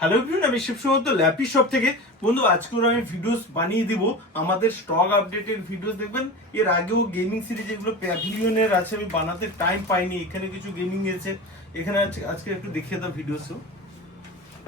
Hello everyone, আমি শিবসমন্ত lappy shop থেকে। বন্ধু, আজকে আমি ভিডিওস বানিয়ে দিব, আমাদের স্টক আপডেটের ভিডিওস দেখবেন। এর আগেও গেমিং সিরিজ যেগুলো প্যাভিলিয়নের আছে আমি বানাতে টাইম পাইনি, এখানে কিছু গেমিং আছে, এখানে আজকে একটু দেখিয়ে দাও ভিডিওসও।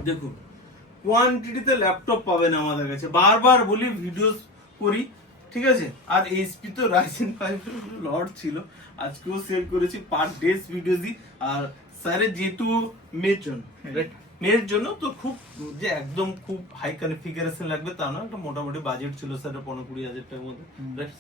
দেখুন, কোয়ান্টিটিতে ল্যাপটপ পাবেন আমাদের কাছে, বারবার বলি ভিডিওস করি, ঠিক আছে। আর এইচপি তো রাইজেন 5 লর্ড ছিল, আজকেও সেল করেছি, পার ডেজ ভিডিও দিই। আর স্যারের যেহেতু মেয়ের জন্য তো খুব যে একদম খুব হাই কনফিগারেশন লাগবে তা না, একটা মোটামুটি বাজেট ছিল স্যারের 15-20 হাজার টাকার মধ্যে,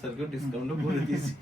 স্যারকে ডিসকাউন্টও করে দিয়েছি।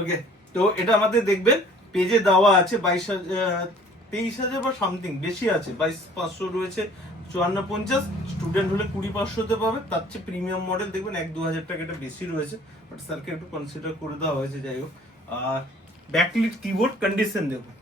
ওকে, তো এটা আমাদের দেখবেন পেজে দেওয়া আছে 23,000 বা সামথিং বেশি আছে, 22,500 রয়েছে, 5450 স্টুডেন্ট হলে 20,500-তে পাবে। তার চেয়ে প্রিমিয়াম মডেল দেখবেন 1-2 হাজার টাকা এটা বেশি রয়েছে, বাট স্যারকে একটু কনসিডার করে দেওয়া হয়েছে। যাই হোক, আর ব্যাকলিট কিবোর্ড কন্ডিশন দেখুন,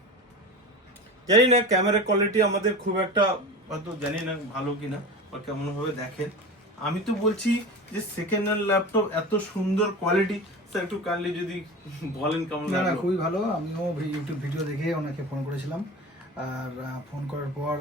জানি না ক্যামেরা কোয়ালিটি আমাদের খুব একটা হয়তো জানি না ভালো কিনা বা কেমন ভাবে দেখেন। আমি তো বলছি যে সেকেন্ড হ্যান্ড ল্যাপটপ এত সুন্দর কোয়ালিটি, স্যার একটু কাইন্ডলি যদি বলেন কেমন না লাগলো। খুবই ভালো। আমিও ইউটিউব ভিডিও দেখে ওনাকে ফোন করেছিলাম, আর ফোন করার পর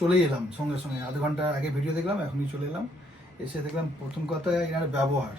চলেই এলাম সঙ্গে সঙ্গে, আধ ঘন্টা আগে ভিডিও দেখলাম, এখনই চলে এলাম। এসে দেখলাম প্রথম কথা এনার ব্যবহার,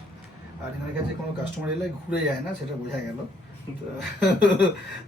আর এনার কাছে কোনো কাস্টমার এলে ঘুরে যায় না, সেটা বোঝা গেল।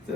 তো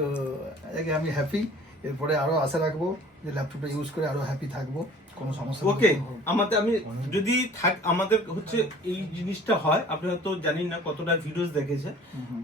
আমি হ্যাপি, এরপরে আরো আশা রাখবো যে ল্যাপটপটা ইউজ করে আরো হ্যাপি থাকবো, কোনো সমস্যা ওকে, আমি যদি আমাদের হচ্ছে এই জিনিসটা হয়, আপনি হয়তো জানেন না কতটা ভিডিওস দেখেছে,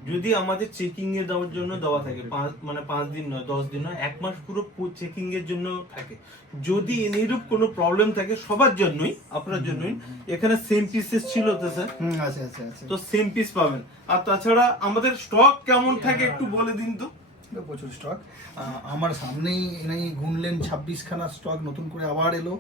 যদি আমাদের চেকিং এ দেওয়ার জন্য দেওয়া থাকে, 5 দিন নয়, 10 দিন নয়, 1 মাস পুরো চেকিং এর জন্য থাকে। যদি এরূপ কোনো প্রবলেম থাকে, সবার জন্যই, আপনার জন্যই, এখানে সেম পিসেস ছিল তো স্যার, আচ্ছা তো সেম পিস পাবেন। আর তাছাড়া আমাদের স্টক কেমন থাকে একটু বলে দিন তো। প্রচুর স্টক আমার সামনেই এনেই গুনলেন, 26খানা স্টক নতুন করে আবার এলো।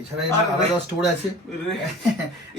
এছাড়া আলাদা স্টোর আছে।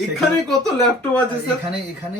এখানে কত ল্যাপটপ আছে স্যার? এখানে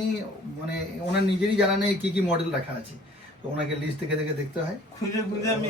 মানে ওনার নিজেরই জানা নেই কি কি মডেল রাখা আছে, তো ওনাকে লিস্ট দেখে দেখে দেখতে হয়, খুঁজে আমি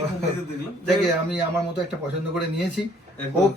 দেখলাম। দেখে আমি আমার মতো একটা পছন্দ করে নিয়েছি। হোপ,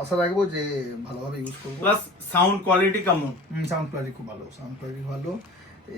আশা রাখবো যে ভালোভাবে ইউজ করবো। প্লাস সাউন্ড কোয়ালিটি কেমন? সাউন্ড কোয়ালিটি খুব ভালো, সাউন্ড কোয়ালিটি ভালো।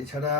এছাড়া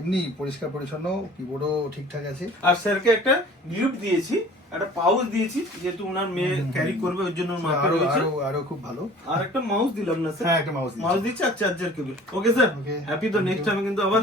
এমনি পরিষ্কার পরিচ্ছন্ন, কিবোর্ডও ঠিকঠাক আছে। আর স্যারকে একটা গিফট দিয়েছি, একটা পাউচ দিয়েছি, যেহেতু ওনার মেয়ে ক্যারি করবে ওর জন্য মাপে রয়েছে। আরো খুব ভালো। আর একটা মাউস দিলাম না স্যার? হ্যাঁ, একটা মাউস দিচ্ছি আর charger cable. Okay sir, happy. তো নেক্সট টাইম কিন্তু আবার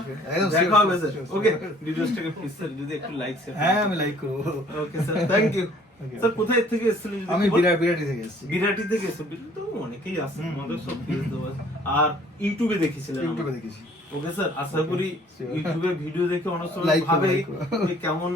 দেখা হবে স্যার। ওকে, ভিডিওসটাকে প্লিজ স্যার যদি একটু লাইক শেয়ার। হ্যাঁ, আমি লাইক করব। Okay sir, thank you. Sir কোথায় থেকে এসেছিলেন? আমি বিরাটি থেকে এসেছি। বিরাটি থেকে এসেছি, তো অনেকেই আসে আমাদের সব ভিডিও দেওয়া। আর ইউটিউবে দেখেছিলেন? ইউটিউবে দেখেছি। ওকে স্যার, আশা করি ইউটিউবে ভিডিও দেখে অনেক সময় ভাবে যে কেমন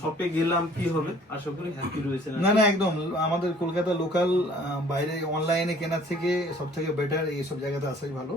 শপে গেলাম কি হবে, আশা করি হ্যাপি রয়েছেন। না একদম, আমাদের কলকাতা লোকাল, বাইরে অনলাইনে কেনার থেকে সব থেকে বেটার এইসব জায়গাতে আসাই ভালো।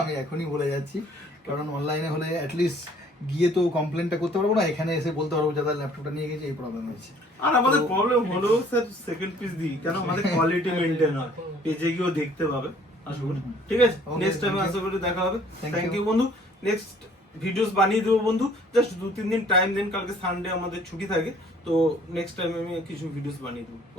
আমি এখনই বলে যাচ্ছি, কারণ অনলাইনে হলে অ্যাটলিস্ট গিয়ে তো কমপ্লেনটা করতে পারবো না, এখানে এসে বলতে পারবো যারা ল্যাপটপটা নিয়ে গেছে এই প্রবলেম হয়েছে। আর আমাদের প্রবলেম হলো স্যার সেকেন্ড পিস দিই কেন, আমাদের কোয়ালিটি মেইনটেইন হয়, পেজে গিয়েও দেখতে পাবে আশা করি। ঠিক আছে, নেক্সট টাইম আশা করি দেখা হবে। থ্যাংক ইউ বন্ধু। নেক্সট ভিডিওস বানিয়ে দেবো বন্ধু, জাস্ট 2-3 দিন টাইম দেন, কালকে সানডে আমাদের ছুটি থাকে, তো নেক্সট টাইম আমি কিছু ভিডিওস বানিয়ে দেবো।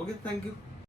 ওকে, থ্যাংক ইউ।